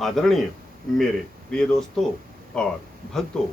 आदरणीय मेरे प्रिय दोस्तों और भक्तों,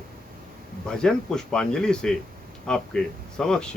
भजन पुष्पांजलि से आपके समक्ष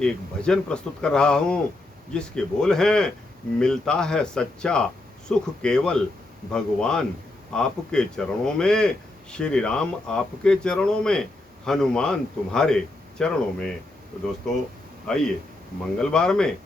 एक भजन प्रस्तुत कर रहा हूं, जिसके बोल हैं, मिलता है सच्चा सुख केवल भगवान आपके चरणों में, श्री राम आपके चरणों में, हनुमान तुम्हारे चरणों में। तो दोस्तों आइए मंगलवार में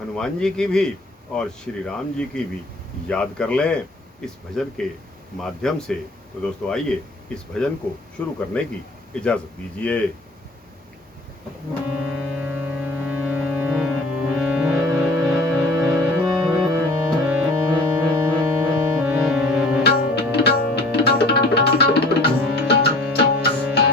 हनुमान जी की भी और श्री राम जी की भी याद कर लें इस भजन के माध्यम से। तो दोस्तों आइए इस भजन को शुरू करने की इजाजत दीजिए।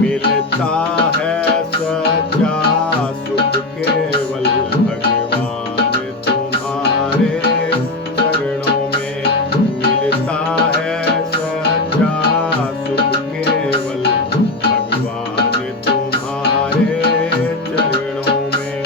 मिलता है सच्चा सुख केवल भगवान तुम्हारे चरणों में। मिलता है सच्चा सुख केवल भगवान तुम्हारे चरणों में।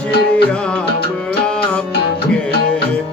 श्री राम आपके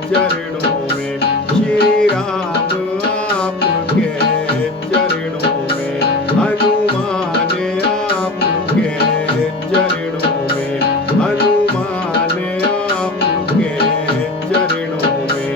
चरणों में, श्री राम आपके चरणों में, हनुमान आपके चरणों में, हनुमान आपके चरणों में।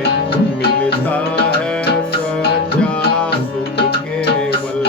मिलता है सच्चा सुख केवल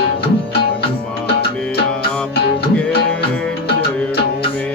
हनुमान आपके चरणों में।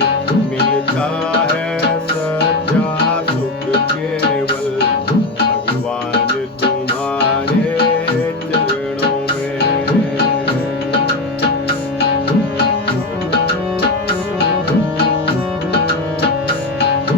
मिलता है सच्चा सुख केवल भगवान तुम्हारे चरणों में।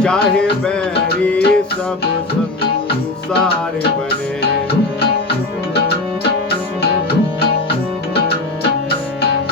चाहे बैरी सब संसार बने,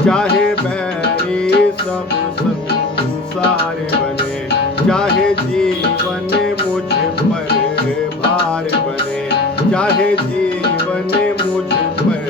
चाहे बैरी सब संसार बने, चाहे जीवन मुझ पर भार बने, चाहे जीवन मुझ पर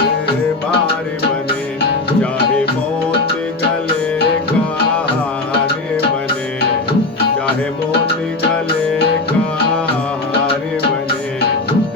भार बने, चाहे मौत गले का हार बने, चाहे मौत गले का हार बने,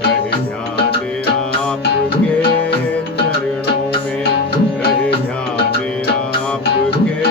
रहे ध्यान आपके चरणों में, रहे ध्यान आपके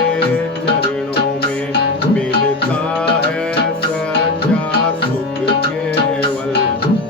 चरणों में। मिलता है सच्चा सुख केवल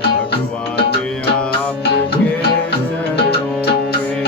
भगवान आपके चरणों में।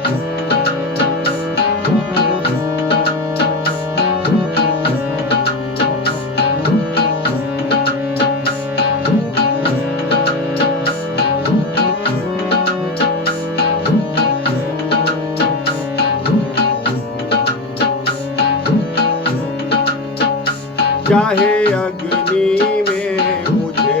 चाहे अग्नि में मुझे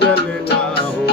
जलना हो,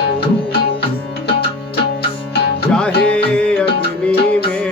चाहे अग्नि में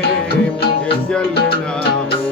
मुझे जलना हो,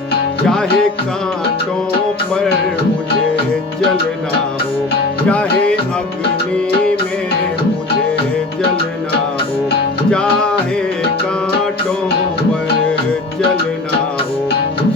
चाहे कांटों पर मुझे जलना हो, चाहे अग्नि में मुझे जलना हो, चाहे कांटों पर जलना हो,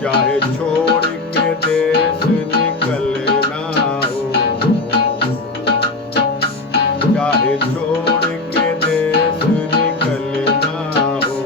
चाहे छोड़ के देश निकलना हो, चाहे छोड़ के देश निकलना हो,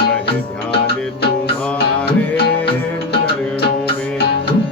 रहे ध्यान तुम्हारे चरणों में।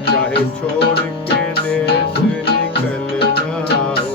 चाहे छोड़ के देश निकलना हो,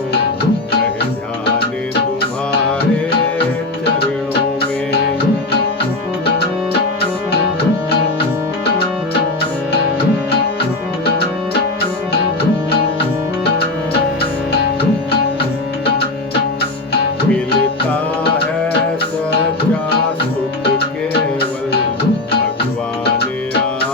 रहे ध्यान तुम्हारे चरणों में।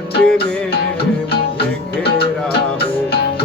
संकट ने मुझे घेरा हो,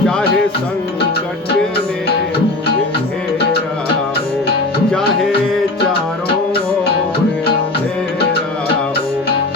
चाहे संकट ने मुझे घेरा हो, चाहे चारों ओर अंधेरा हो,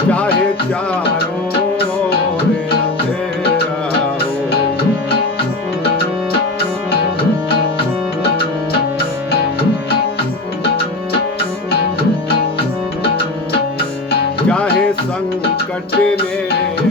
चाहे चारों ओर अंधेरा हो। चाहे संकट ने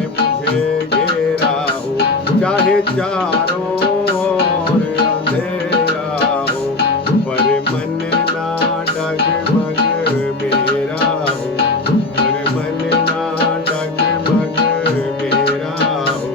मुझे घेरा हो, चाहे चारों ओर अंधेरा हो, पर मन ना डगमग मेरा हो, पर मन ना डगमग मेरा हो।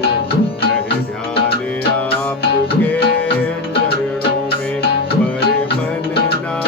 रहे ध्यान आपके चरणों में, पर मन ना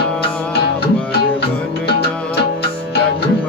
डगमग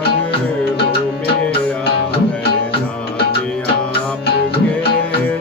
हो मेरा। रहे ध्यान आपके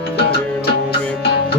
चरणों में,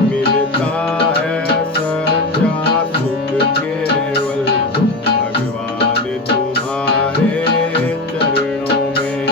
मिलता है सच्चा सुख केवल भगवान तुम्हारे चरणों में।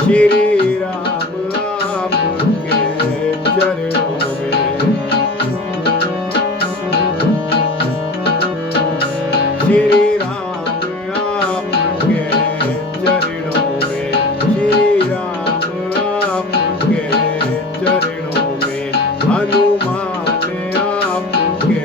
श्री राम आपके चरणों में, श्री राम आपके चरणों में, श्री राम आपके चरणों में, हनुमान आपके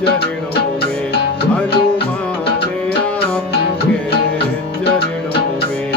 चरणों में, हनुमान आपके चरणों में,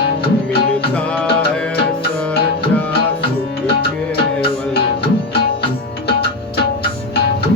मिलता है सच्चा सुख केवल,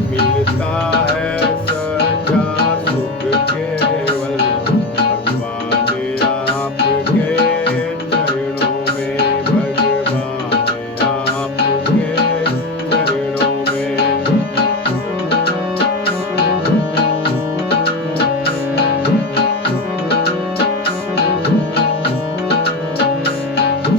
मिलता है सच्चा सुख केवल भगवान आपके चरणों में, भगवान आपके चरणों में।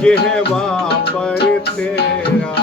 जिह्वा पर तेरा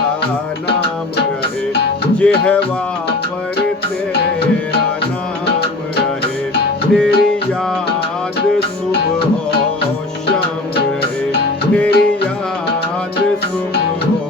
नाम रहे, जिह्वा पर तेरा नाम रहे, तेरी याद सुबह हो शाम रहे, तेरी याद सुबह हो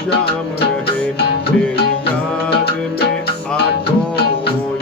शाम रहे, तेरी याद में आठों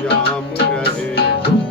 याम रहे,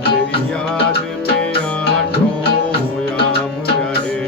तेरी याद में आठों याम रहे।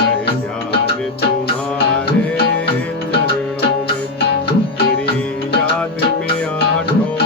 रहे ध्यान तुम्हारे चरणों में, तेरी याद में आठों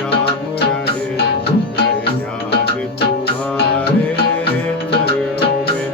याम रहे। रहे ध्यान तुम्हारे चरणों में,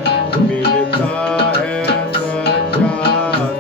मिलता है सच्चा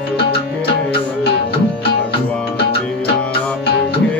सुख केवल भगवान आपके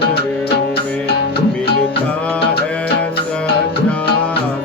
चरणों में, मिलता है सच्चा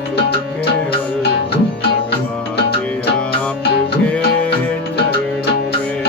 सुख केवल भगवान आपके चरणों में।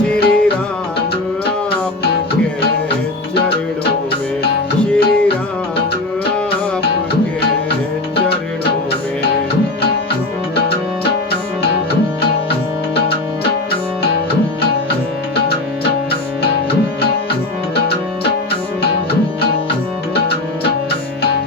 श्री राम आपके चरणों में, श्री राम आपके चरणों में।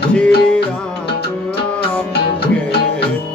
श्री राम आपके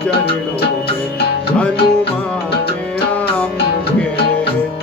चरणों में, हनुमान आपके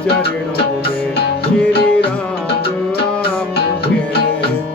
चरणों में, श्री राम आपके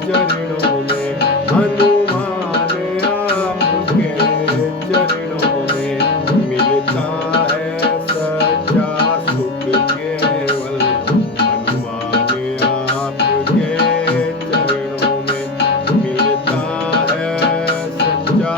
चरणों में, हनुमान आपके चरणों में, मिलता है सच्चा सुख केवल हनुमान आपके चरणों में, मिलता है सच्चा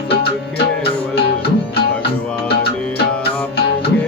सुख केवल भगवान आपके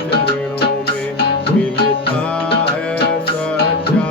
चरणों में, मिलता है सच्चा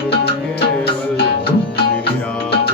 सुख केवल श्री राम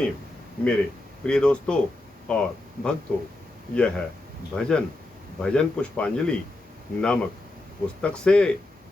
सुनिए मेरे प्रिय दोस्तों और भक्तों, यह है भजन पुष्पांजलि नामक पुस्तक से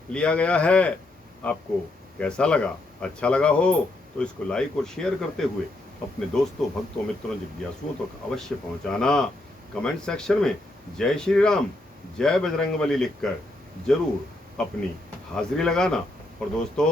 लिया गया है। आपको कैसा लगा? अच्छा लगा हो तो इसको लाइक और शेयर करते हुए अपने दोस्तों, भक्तों, मित्रों, जिज्ञासुओं तक अवश्य पहुंचाना। कमेंट सेक्शन में जय श्री राम, जय बजरंगबली लिखकर जरूर अपनी हाजिरी लगाना। और दोस्तों,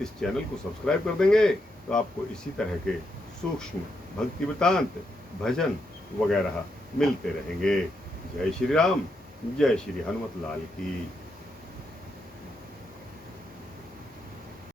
इस चैनल को सब्सक्राइब कर देंगे तो आपको इसी तरह के सूक्ष्म भक्ति वृतांत, भजन वगैरह मिलते रहेंगे। जय श्री राम, जय श्री हनुमत लाल की।